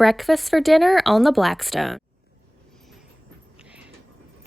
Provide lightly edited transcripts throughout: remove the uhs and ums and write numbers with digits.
Breakfast for dinner on the Blackstone.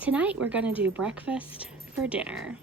Tonight we're going to do breakfast for dinner.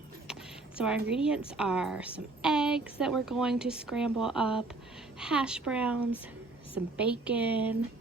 So our ingredients are some eggs that we're going to scramble up, hash browns, some bacon,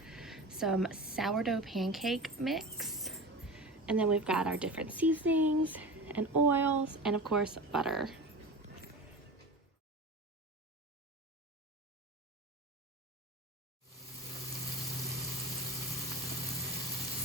some sourdough pancake mix, and then we've got our different seasonings and oils, and of course butter.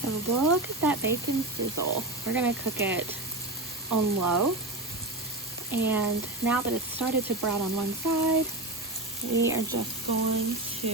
So look at that bacon sizzle. We're gonna cook it on low. And now that it's started to brown on one side, we are just going to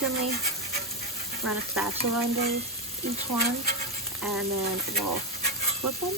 gently run a spatula under each one, and then we'll flip them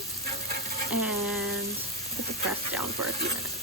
and put the press down for a few minutes.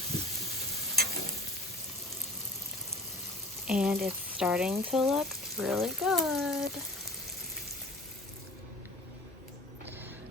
And it's starting to look really good.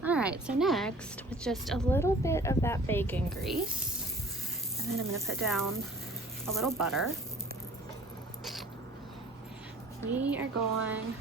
Alright, so next, with just a little bit of that bacon grease, and then I'm going to put down a little butter, we are going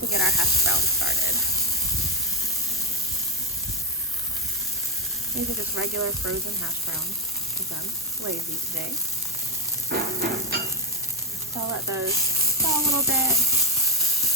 to get our hash browns started. These are just regular frozen hash browns, because I'm lazy today. So I'll let those thaw a little bit,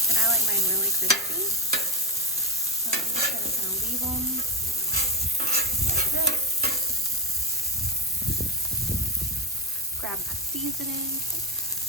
and I like mine really crispy, so I'm just going to kind of leave them like this. Grab my seasoning,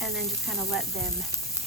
and then just kind of let them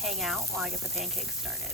hang out while I get the pancakes started.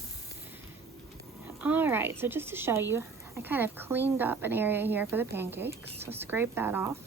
Alright, so just to show you, I kind of cleaned up an area here for the pancakes, so scrape that off.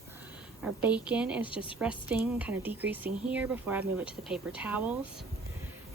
Our bacon is just resting, kind of degreasing here before I move it to the paper towels.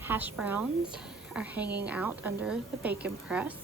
Hash browns are hanging out under the bacon press.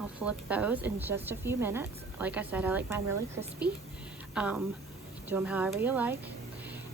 I'll flip those in just a few minutes. Like I said, I like mine really crispy. Do them however you like.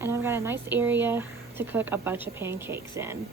And I've got a nice area to cook a bunch of pancakes in.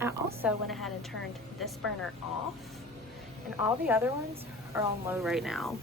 I also went ahead and turned this burner off, and all the other ones are on low right now.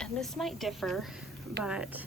And this might differ, but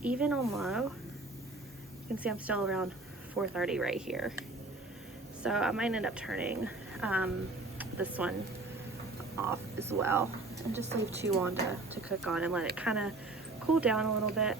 even on low, you can see I'm still around 430 right here. So I might end up turning this one off as well, and just leave two on to cook on and let it kind of cool down a little bit,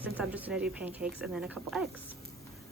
since I'm just going to do pancakes and then a couple eggs.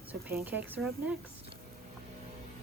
So pancakes are up next.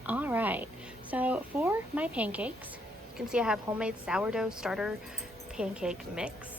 Alright, so for my pancakes, you can see I have homemade sourdough starter pancake mix.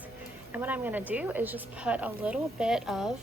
And what I'm going to do is just put a little bit of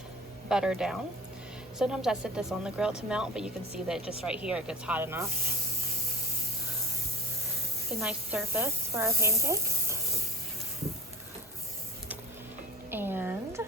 butter down. Sometimes I set this on the grill to melt, but you can see that just right here it gets hot enough. It's a nice surface for our pancakes. And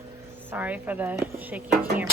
sorry for the shaky camera.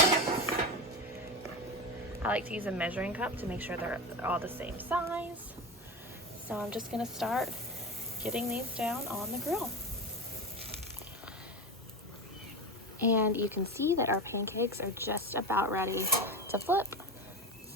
I like to use a measuring cup to make sure they're all the same size. So I'm just going to start getting these down on the grill. And you can see that our pancakes are just about ready to flip.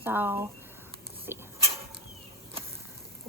So, let's see.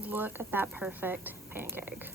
Look at that perfect pancake.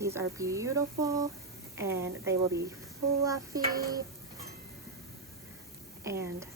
These are beautiful, and they will be fluffy and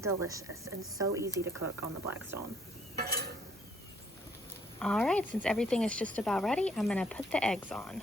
delicious, and so easy to cook on the Blackstone. Alright, since everything is just about ready, I'm going to put the eggs on.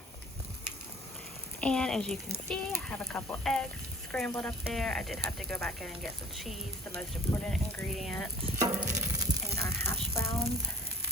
And as you can see, I have a couple eggs scrambled up there. I did have to go back in and get some cheese, the most important ingredient. And our hash browns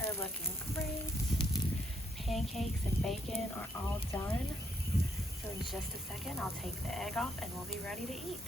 are looking great. Pancakes and bacon are all done. So in just a second, I'll take the egg off and we'll be ready to eat.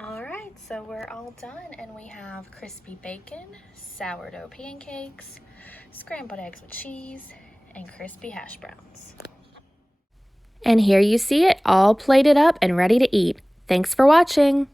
Alright, so we're all done, and we have crispy bacon, sourdough pancakes, scrambled eggs with cheese, and crispy hash browns. And here you see it all plated up and ready to eat. Thanks for watching.